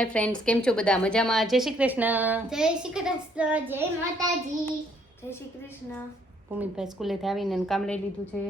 Hi friends, કેમ છો બધા? મજામાં? જય શ્રી કૃષ્ણ. જય શ્રી કૃષ્ણ. જય માતાજી. જય શ્રી કૃષ્ણ. ભૂમિતભાઈ સ્કૂલેથી આવીને કામ લઈ લીધું છે.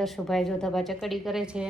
દર્શુભાઈ જો ધબા ચકડી કરે છે.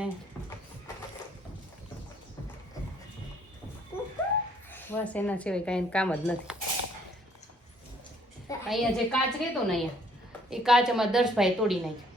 બસ એના સિવાય કાંઈ કામ જ નથી. અહીંયા જે કાચ રહેતો ને અહીંયા એ કાચ અમારા દર્શભાઈ તોડી નાખ્યો.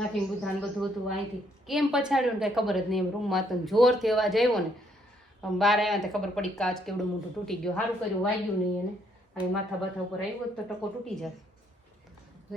નાખીને બુધાને બધું હતું અહીંથી કેમ પછાડ્યું ને કાંઈ ખબર જ નહીં. એમ રૂમમાં તો જોરથી અવાજ આવ્યો ને બહાર આવ્યા તો ખબર પડી કાચ કેવડું મોટું તૂટી ગયું. સારું કર્યું, વાગ્યું નહીં એને. હવે માથા બાથા ઉપર આવ્યો તો ટકો તૂટી જાય.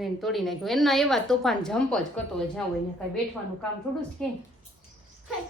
એને તોડી નાખ્યું. એના એવા તોફાન જમ્પ જ કરતો હોય જ્યાં હોય ને કાંઈ બેઠવાનું કામ થોડું જ કે.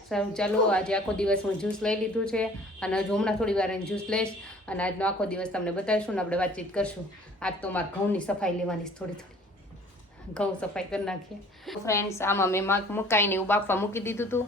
સારું ચાલો, આજે આખો દિવસ હું જ્યુસ લઈ લીધું છે અને હજુ હમણાં થોડી વાર એને જ્યુસ લઈશ અને આજનો આખો દિવસ તમને બતાવીશું ને આપણે વાતચીત કરશું. આજ તો મારે ઘઉંની સફાઈ લેવાની છે, થોડી ઘઉં સફાઈ કરી નાખીએ. ફ્રેન્ડ્સ, આમાં મેં મકાઈને એવું બાફવા મૂકી દીધું હતું.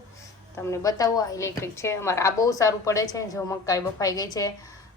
તમને બતાવો, આ ઇલેક્ટ્રિક છે અમારે. આ બહુ સારું પડે છે. જો મકાઈ બફાઈ ગઈ છે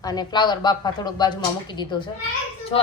અને ફ્લાવર બાફવા થોડુંક બાજુમાં મૂકી દીધો છે. જો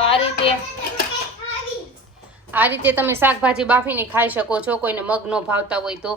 આ રીતે તમે શાકભાજી બાફીને ખાઈ શકો છો. કોઈને મગ ન ભાવતા હોય તો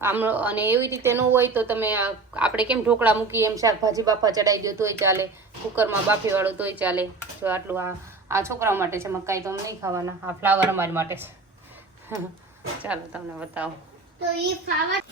આમ, અને એવી રીતે ન હોય તો તમે આપણે કેમ ઢોકળા મૂકીએ એમ શાકભાજી બાફા ચડાવી દો તોય ચાલે. કુકરમાં બાફીવાળો તોય ચાલે. જો આટલું આ છોકરાઓ માટે છે. મકાઈ તો અમે નહીં ખાવાના. આ ફ્લાવર અમારી માટે છે. ચાલો તમને બતાવો. તો એ ફ્લાવર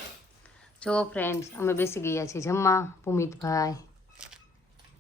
જો ફ્રેન્ડ્સ, અમે બેસી ગયા છીએ જમવા. ભૂમિતભાઈ,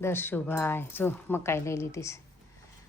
દર્શુભાઈ જો મકાઈ લઈ લીધી છે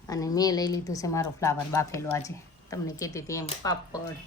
અને મેં લઈ લીધું છે મારો ફ્લાવર બાફેલો. આજે તમને કહેતી હતી એમ પાપડ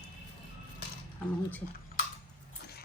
આમાં શું છે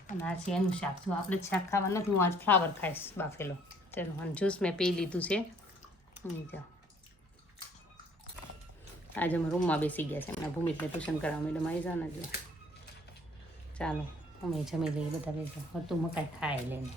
અને આ છે એનું શાક. જો આપણે શાક ખાવા નથી, હું આજ ફ્લાવર ખાઈશ બાફેલો. ચાલો, અને જ્યુસ મેં પી લીધું છે. જાઓ, આજે અમે રૂમમાં બેસી ગયા છે. એમના ભૂમિતને ટ્યુશન કરાવવા મેડમ આવી જાવ ને એટલે ચાલો અમે જમી લઈએ બધા ભેગા. હતું મકાઈ ખાઈ લઈને.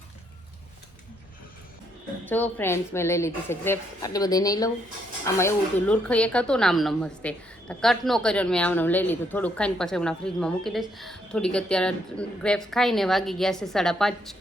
જો ફ્રેન્ડ્સ, મેં લઈ લીધી છે ગ્રેપ્સ. આટલી બધી નહીં લઉં. આમાં એવું હતું લુરખો એક હતો ને આમનો મસ્તે, તો કટ ન કર્યો મેં આમને લઈ લીધું. થોડુંક ખાઈને પછી હમણાં ફ્રીજમાં મૂકી દઈશ. થોડીક અત્યારે ગ્રેપ્સ ખાઈને વાગી ગયા છે 5:30.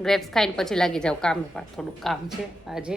ગ્રેપ્સ ખાઈને પછી લાગી જાવ કામ. થોડુંક કામ છે આજે.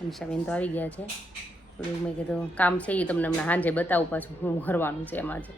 અનિશાબેન તો આવી ગયા છે. થોડું મેં કીધું કામ છે એ તમને હમણાં સાંજે બતાવું પાછું હું કરવાનું છે એમાં. આજે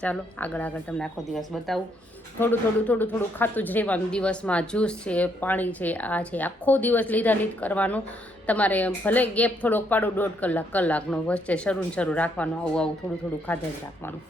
ચાલો આગળ તમને આખો દિવસ બતાવું. થોડું ખાતું જ રહેવાનું દિવસમાં. જ્યુસ છે, પાણી છે, આ છે. આખો દિવસ લીધા કરવાનું. તમારે ભલે ગેપ થોડોક પાડો 1.5 કલાકનો, વચ્ચે શરૂ રાખવાનું. આવું થોડું ખાધે જ રાખવાનું.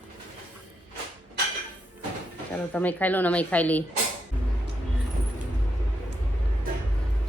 ચાલો તમે ખાઈ લો ને અમે ખાઈ લઈએ.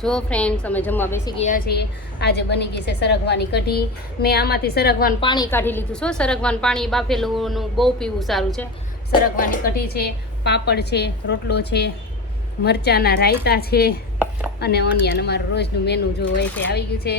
જો ફ્રેન્ડ્સ, અમે જમવા બેસી ગયા છીએ. આજે બની ગઈ છે સરગવાની કઢી. મેં આમાંથી સરગવાનું પાણી કાઢી લીધું છે. સરગવાનું પાણી બાફેલુંનું બહુ પીવું સારું છે. સરગવાની કઢી છે, પાપડ છે, રોટલો છે, મરચાંના રાયતા છે અને ઓનિયન. અમારું રોજનું મેનુ જો હોય છે આવી ગયું છે,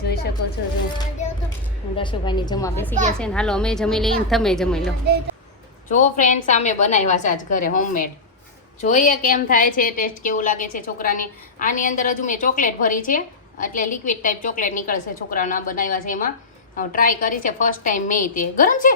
જોઈ શકો છો. દર્શુભાઈની જમવા બેસી ગયા છે ને. હાલો અમે જમી લઈએ, તમે જમી લો. જો ફ્રેન્ડ્સ, અમે બનાવ્યા છે આજ ઘરે હોમમેડ. જોઈએ કેમ થાય છે, ટેસ્ટ કેવું લાગે છે છોકરાને. આની અંદર હજુ મેં ચોકલેટ ભરી છે, એટલે લિક્વિડ ટાઈપ ચોકલેટ નીકળશે. છોકરાના બનાવ્યા છે એમાં. ટ્રાય કરી છે ફર્સ્ટ ટાઈમ મેં. તે ગરમ છે.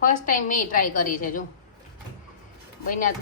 ફર્સ્ટ ટાઈમ મેં ટ્રાય કરી છે. જો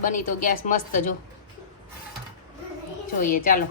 બની તો ગેસ મસ્ત. જો જોઈએ ચાલો.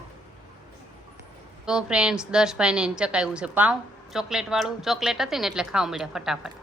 તો ફ્રેન્ડ્સ, દર્શભાઈને ચકાવ્યું છે પાઉં ચોકલેટવાળું. ચોકલેટ હતી ને એટલે ખાવા મળ્યા ફટાફટ.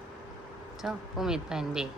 જો ભૂમિતભાઈને બે.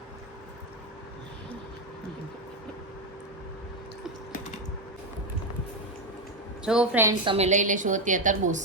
જો ફ્રેન્ડ્સ, તમે લઈ લેશું અત્યારે તરબૂચ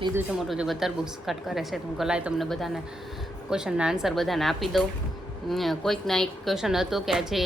લીધું છે મોટું. જે તરબૂચ કટ કરે છે તો હું કલાય તમને બધાને ક્વેશ્ચનના આન્સર બધાને આપી દઉં. કોઈકના એક ક્વેશ્ચન હતો કે આજે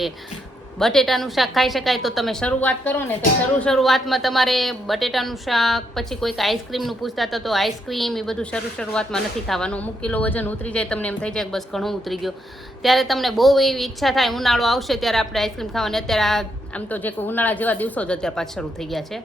બટેટાનું શાક ખાઈ શકાય? તો તમે શરૂઆત કરો ને તો શરૂઆતમાં તમારે બટેટાનું શાક, પછી કોઈક આઈસ્ક્રીમનું પૂછતા હતા તો આઈસ્ક્રીમ એ બધું શરૂઆતમાં નથી ખાવાનું. અમુક કિલો વજન ઉતરી જાય, તમને એમ થઈ જાય બસ ઘણું ઉતરી ગયો. ત્યારે તમને બહુ એવી ઈચ્છા થાય, ઉનાળો આવશે ત્યારે આપણે આઈસ્ક્રીમ ખાવાની. અત્યારે આમ તો જે ઉનાળા જેવા દિવસો જ અત્યારે પાછા શરૂ થઈ ગયા છે.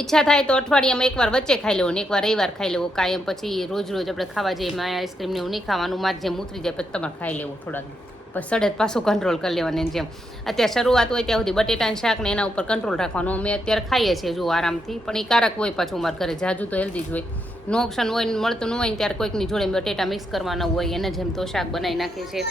ઈચ્છા થાય તો અઠવાડિયામાં એકવાર વચ્ચે ખાઈ લેવો ને એકવાર રવિવાર ખાઈ લેવો. કાયમ પછી રોજ આપણે ખાવા જઈએ એમાં આઈસ્ક્રીમને એવું નહીં ખાવાનું. માર જેમ ઉતરી જાય પછી તમારે ખાઈ લેવું થોડાક. પછી સડે પાછું કંટ્રોલ કરી લેવાની. જેમ અત્યારે શરૂઆત હોય ત્યાં સુધી બટેટાનું શાક ને એના ઉપર કંટ્રોલ રાખવાનું. અમે અત્યારે ખાઈએ છીએ જો આરામથી, પણ એ કારક હોય પાછું અમારા ઘરે. જાજુ તો હેલ્ધી જ હોય. નો ઓપ્શન હોય ને મળતું ન હોય ને ત્યારે કોઈકની જોડે બટેટા મિક્સ કરવાના હોય એને જેમ તો શાક બનાવી નાખીએ છીએ.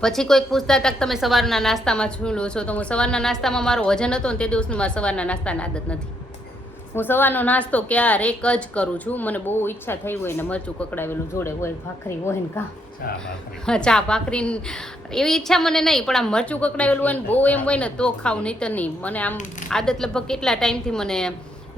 પછી કોઈક પૂછતા હતા કે તમે સવારના નાસ્તામાં શું લો છો? તો હું સવારના નાસ્તામાં મારો વજન હતો ને તે દિવસની મારા સવારના નાસ્તાની આદત નથી. હું સવારનો નાસ્તો ક્યારેક જ કરું છું. મને બહુ ઈચ્છા થઈ હોય ને મરચું કકડાવેલું જોડે હોય, ભાખરી હોય ને કાં ચા ભાખરી એવી ઈચ્છા મને નહીં, પણ આમ મરચું કકડાયેલું હોય ને બહુ એમ હોય ને તો ખાવું, નહીં તો નહીં. મને આમ આદત લગભગ કેટલા ટાઈમથી મને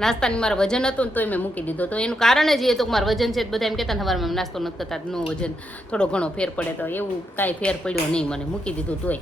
નાસ્તાની મારું વજન હતું ને તોય મેં મૂકી દીધો. તો એનું કારણ જ એ હતું કે મારું વજન છે. બધા એમ કહેતા સવારમાં નાસ્તો નથી કરતા, નો વજન થોડો ઘણો ફેર પડે. તો એવું કાંઈ ફેર પડ્યો નહીં, મને મૂકી દીધું તોય.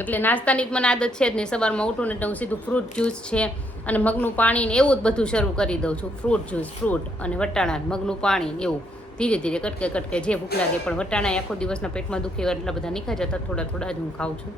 એટલે નાસ્તાની જ મને આદત છે જ નહીં. સવારમાં ઉઠું ને એટલે હું સીધું ફ્રૂટ જ્યુસ છે અને મગનું પાણી ને એવું જ બધું શરૂ કરી દઉં છું. ફ્રૂટ જ્યુસ, ફ્રૂટ અને વટાણા, મગનું પાણી ને એવું ધીરે ધીરે કટકે કટકે જે ભૂખ લાગે. પણ વટાણા આખો દિવસના પેટમાં દુખે એટલા બધા નહીં ખાઈ જતા, થોડા થોડા જ હું ખાઉં છું.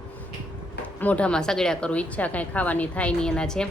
મોઢામાં સગડ્યા કરું, ઈચ્છા કાંઈ ખાવાની થાય નહીં એના જેમ.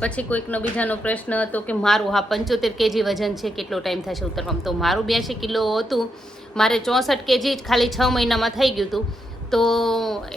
પછી કોઈકનો બીજાનો પ્રશ્ન હતો કે મારું 75 kg વજન છે, કેટલો ટાઈમ થશે ઉતરવામાં? તો મારું 82 કિલો હતું, મારે 64 kg જ ખાલી 6 મહિનામાં થઈ ગયું હતું. તો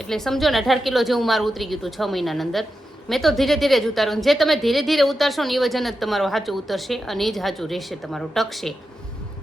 એટલે સમજો ને 18 કિલો જેવું મારું ઉતરી ગયું હતું 6 મહિનાની અંદર. મેં તો ધીરે ધીરે જ ઉતાર્યું. જે તમે ધીરે ધીરે ઉતારશો ને એ વજન જ તમારો સાચું ઉતરશે અને એ જ સાચું રહેશે, તમારું ટકશે.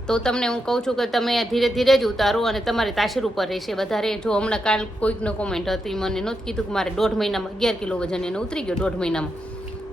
તો તમને હું કહું છું કે તમે ધીરે ધીરે જ ઉતારો અને તમારી તાસીર ઉપર રહેશે વધારે. જો હમણાં કાલ કોઈકનો કોમેન્ટ હતી, મને નહોતું કીધું કે મારે 1.5 મહિનામાં 11 કિલો વજન એને ઉતરી ગયો 1.5 મહિનામાં.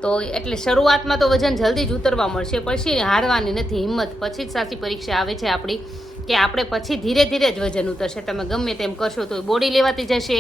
તો એટલે શરૂઆતમાં તો વજન જલ્દી જ ઉતરવા મળશે, પછી હારવાની નથી હિંમત. પછી જ સાચી પરીક્ષા આવે છે આપણી, કે આપણે પછી ધીરે ધીરે જ વજન ઉતરશે. તમે ગમે તેમ કરશો તો બોડી લેવાતી જશે.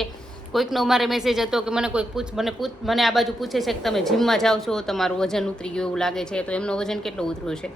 કોઈકનો મારે મેસેજ હતો કે મને આ બાજુ પૂછે છે કે તમે જીમમાં જાઓ છો, તમારું વજન ઉતરી ગયું એવું લાગે છે. તો એમનો વજન કેટલો ઉતર્યો છે?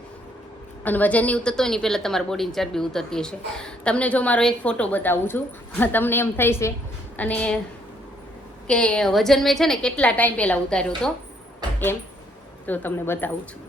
અને વજન નહીં ઉતરતો હોય ને પહેલાં તમારા બોડીની ચરબી ઉતરતી હશે. તમને જો મારો એક ફોટો બતાવું છું, તમને એમ થઈ છે અને કે વજન મેં છે ને કેટલા ટાઈમ પહેલાં ઉતાર્યો હતો એમ. જો તમને બતાવું છું.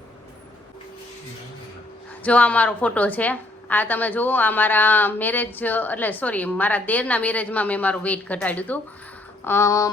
જો આ મારો ફોટો છે, આ તમે જુઓ. આ મારા મેરેજ એટલે સોરી મારા દેરના મેરેજમાં મેં મારું વેઇટ ઘટાડ્યું હતું.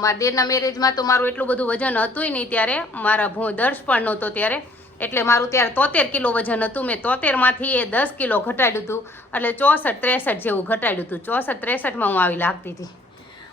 મારા દેરના મેરેજમાં તો મારું એટલું બધું વજન હતું નહીં ત્યારે, મારા દર્શ પણ નહોતો ત્યારે. એટલે મારું ત્યારે 73 કિલો વજન હતું. મેં 73માંથી એ 10 કિલો ઘટાડ્યું હતું. એટલે 64 63 જેવું ઘટાડ્યું હતું. 64 63માં હું આવી લાગતી હતી.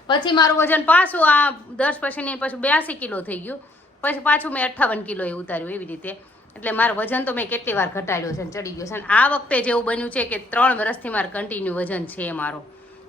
પછી મારું વજન પાછું આ 10 પછી 82 કિલો થઈ ગયું. પછી પાછું મેં 58 કિલો એ ઉતાર્યું એવી રીતે. એટલે મારું વજન તો મેં કેટલી વાર ઘટાડ્યો છે, ચડી ગયો છે. અને આ વખતે જેવું બન્યું છે કે 3 વર્ષથી મારું કન્ટિન્યુ વજન છે મારો,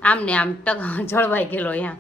આમ ને આમ જળવાઈ ગયેલો અહીંયા.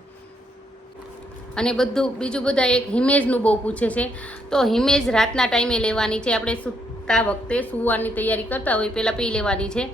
અને બધું બીજું બધા એક હિમેજનું બહુ પૂછે છે. તો હિમેજ રાતના ટાઈમે લેવાની છે. આપણે સૂતા વખતે સુવાની તૈયારી કરતા હોય પહેલાં પી લેવાની છે.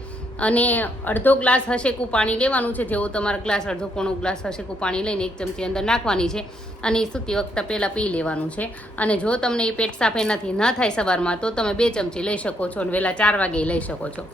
અને અડધો ગ્લાસ હશેકું પાણી લેવાનું છે. જેવો તમારો ગ્લાસ અડધો પોણો ગ્લાસ હશેકું પાણી લઈને 1 ચમચી અંદર નાખવાની છે. અને એ સૂતી વખતે પહેલાં પી લેવાનું છે. અને જો તમને એ પેટ સાફ એનાથી ન થાય સવારમાં, તો તમે 2 ચમચી લઈ શકો છો અને વહેલા 4 વાગે લઈ શકો છો.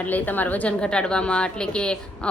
એટલે તમારું વજન ઘટાડવામાં, એટલે કે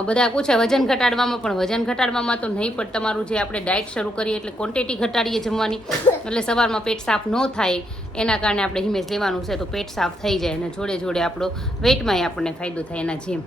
બધા પૂછે વજન ઘટાડવામાં, પણ વજન ઘટાડવામાં તો નહીં, પણ તમારું જે આપણે ડાયટ શરૂ કરીએ એટલે ક્વોન્ટિટી ઘટાડીએ જમવાની, એટલે સવારમાં પેટ સાફ ન થાય એના કારણે આપણે હિમેજ લેવાનું છે. તો પેટ સાફ થઈ જાય અને જોડે જોડે આપણો વેઇટમાંય આપણને ફાયદો થાય એના જેમ.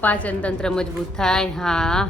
પાચન તંત્ર મજબૂત થાય. હા.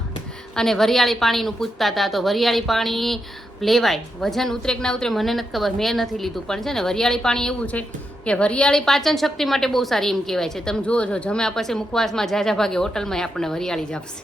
અને વરિયાળી પાણીનું પૂછતા હતા, તો વરિયાળી પાણી લેવાય. વજન ઉતરે કે ના ઉતરે મને નથી ખબર, મેં નથી લીધું. પણ છે ને વરિયાળી પાણી એવું છે કે વરિયાળી પાચન શક્તિ માટે બહુ સારી એમ કહેવાય છે. તમે જુઓ છો જમ્યા પછી મુખવાસમાં ઝાઝા ભાગે હોટલમાં આપણને વરિયાળી જ આપશે.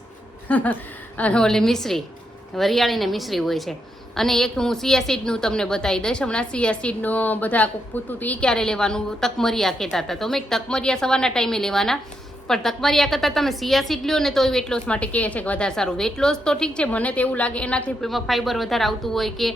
અને ઓલી મિશ્રી, વરિયાળી ને મિશ્રી હોય છે. અને એક હું સિયાસીડનું તમને બતાવી દઈશ હમણાં. સિયાસીડનો બધા પૂછતું હતું એ ક્યારે લેવાનું, તકમરિયા કહેતા હતા. તો મેં તકમરિયા સવારના ટાઈમે લેવાના, પણ તકમરિયા કરતાં તમે સિયાસીડ લ્યો ને તો એ વેટ લોસ માટે કહે છે કે વધારે સારું. વેટ લોસ તો ઠીક છે, મને તો એવું લાગે એનાથી એમાં ફાઈબર વધારે આવતું હોય કે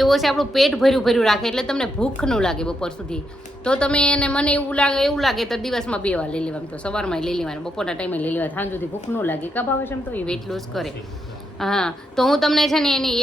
એવો છે, આપણું પેટ ભર્યું રાખે એટલે તમને ભૂખ ન લાગે બપોર સુધી. તો તમે એને મને એવું લાગે તો દિવસમાં 2 વાર લઈ લેવાનું. તો સવારમાં લઈ લેવાનું, બપોરના ટાઈમે લઈ લેવાનું, સાંજ સુધી ભૂખ ન લાગે. કબાવે છે એમ તો એ વેટ લોસ કરે. હા. તો હું તમને છે ને એની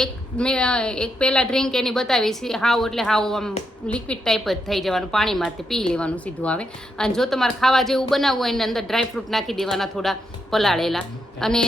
એક પહેલાં ડ્રિંક એની બતાવીશ. હાવ એટલે હાવ આમ લિક્વિડ ટાઈપ જ થઈ જવાનું, પાણીમાંથી પી લેવાનું સીધું આવે. અને જો તમારે ખાવા જેવું બનાવવું હોય એની અંદર ડ્રાયફ્રૂટ નાખી દેવાના થોડા પલાળેલા, અને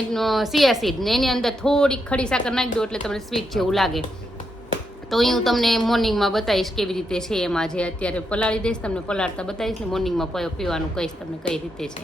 સિયાસીડ ને એની અંદર થોડીક ખડી સાકર નાખી દો એટલે તમને સ્વીટ જેવું લાગે. તો એ હું તમને મોર્નિંગમાં બતાવીશ કેવી રીતે છે. એમાં જે અત્યારે પલાળી દઈશ, તમને પલાળતા બતાવીશ ને મોર્નિંગમાં પીવાનું કહીશ તમને કઈ રીતે છે.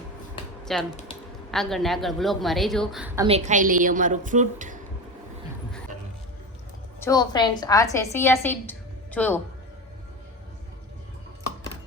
ચાલો આગળ ને આગળ બ્લોગમાં રહેજો. અમે ખાઈ લઈએ અમારું ફ્રૂટ. જો ફ્રેન્ડ્સ, આ છે સિયાસીડ, જોયો,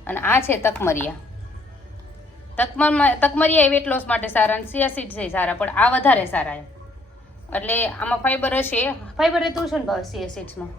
અને આ છે તકમરિયા. તકમરિયા એ વેટ લોસ માટે સારા અને સિયાસીડ છે સારા, પણ આ વધારે સારા એમ. એટલે આમાં ફાઈબર હશે, ફાઈબર રહેતું છે ને ભાવ સિયાસીડ્સમાં,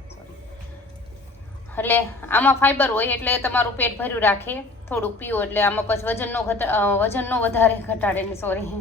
એટલે આમાં ફાઈબર હોય એટલે તમારું પેટ ભર્યું રાખે. થોડુંક પીવો એટલે આમાં પછી વજનનો વધારે ઘટાડે ને, સોરી,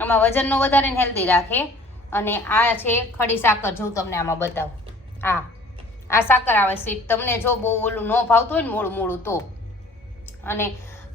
આમાં વજનનો વધારે ને હેલ્ધી રાખે. અને આ છે ખડી સાકર, જો તમને આમાં બતાવું. આ સાકર આવે સ્વીટ. તમને જો બહુ ઓલું ન ભાવતું હોય ને મોડું તો. અને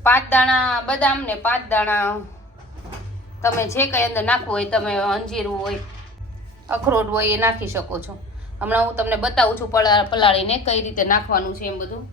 5 દાણા બદામ ને 5 દાણા તમે જે કંઈ અંદર નાખવું હોય, તમે અંજીરું હોય, અખરોટ હોય એ નાખી શકો છો. હમણાં હું તમને બતાવું છું પલાળીને કઈ રીતે નાખવાનું છે એમ બધું.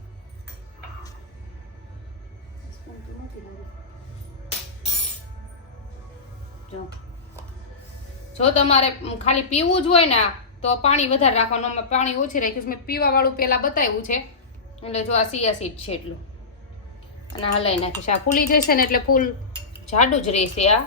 જો તમારે ખાલી પીવું જ હોય ને તો પાણી વધારે રાખવાનું. અમે પાણી ઓછી રાખ્યું છે. મેં પીવાવાળું પહેલાં બતાવ્યું છે. એટલે જો આ સિયા સીડ છે એટલું, અને હલાવી નાખીશ. આ ફૂલી જશે ને એટલે ફૂલ જાડું જ રહેશે આ.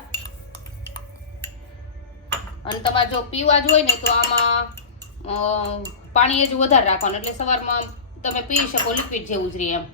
અને તમારે જો પીવા જ હોય ને તો આમાં પાણી જ વધારે રાખવાનું, એટલે સવારમાં તમે પી શકો, લિક્વિડ જેવું જ રહે એમ,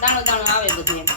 દાણો દાણો આવે બધું એમ.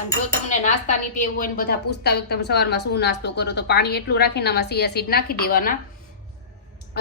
અને જો તમને નાસ્તાની ટેવ હોય ને બધા પૂછતા હોય તમે સવારમાં શું નાસ્તો કરો, તો પાણી એટલું રાખીને આમાં સિયા સીડ નાખી દેવાના,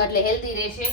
એટલે હેલ્ધી રહેશે.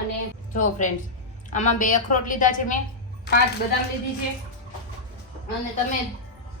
અને જો ફ્રેન્ડ્સ, આમાં 2 અખરોટ લીધા છે મેં, 5 બદામ લીધી છે. અને તમે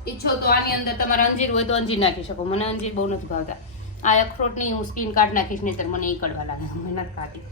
ઈચ્છો તો આની અંદર તમારે અંજીર હોય તો અંજીર નાખી શકો. મને અંજીર બહુ નથી ભાવતા. આ અખરોટની હું સ્કીન કાઢ નાખીશ, નહીં તો મને એ કડવા લાગે, મને નથી ખાતી.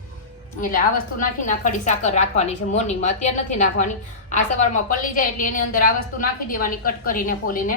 એટલે આ વસ્તુ નાખીને આખડી સાકર રાખવાની છે મોર્નિંગમાં, અત્યારે નથી નાખવાની. આ સવારમાં પલ્લી જાય એટલે એની અંદર આ વસ્તુ નાખી દેવાની, કટ કરીને ફોલીને.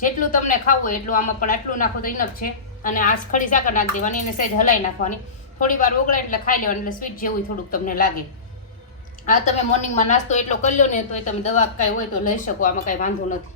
જેટલું તમને ખાવું હોય એટલું, આમાં પણ આટલું નાખો તો ઇનફ છે. અને આ ખડી સાકર નાખી દેવાની, એને સહેજ હલાવી નાખવાની, થોડી વાર ઓગળે એટલે ખાઈ લેવાની, એટલે સ્વીટ જેવું થોડુંક તમને લાગે. આ તમે મોર્નિંગમાં નાસ્તો એટલો કરી લો ને તો તમે દવા કાંઈ હોય તો લઈ શકો, આમાં કાંઈ વાંધો નથી.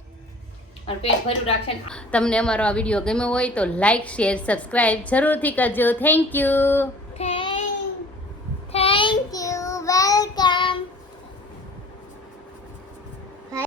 અને પેટ ભર્યું રાખશે ને. તમને અમારો આ વિડીયો ગમ્યો હોય તો લાઈક, શેર, સબસ્ક્રાઈબ જરૂરથી કરજો. Thank you.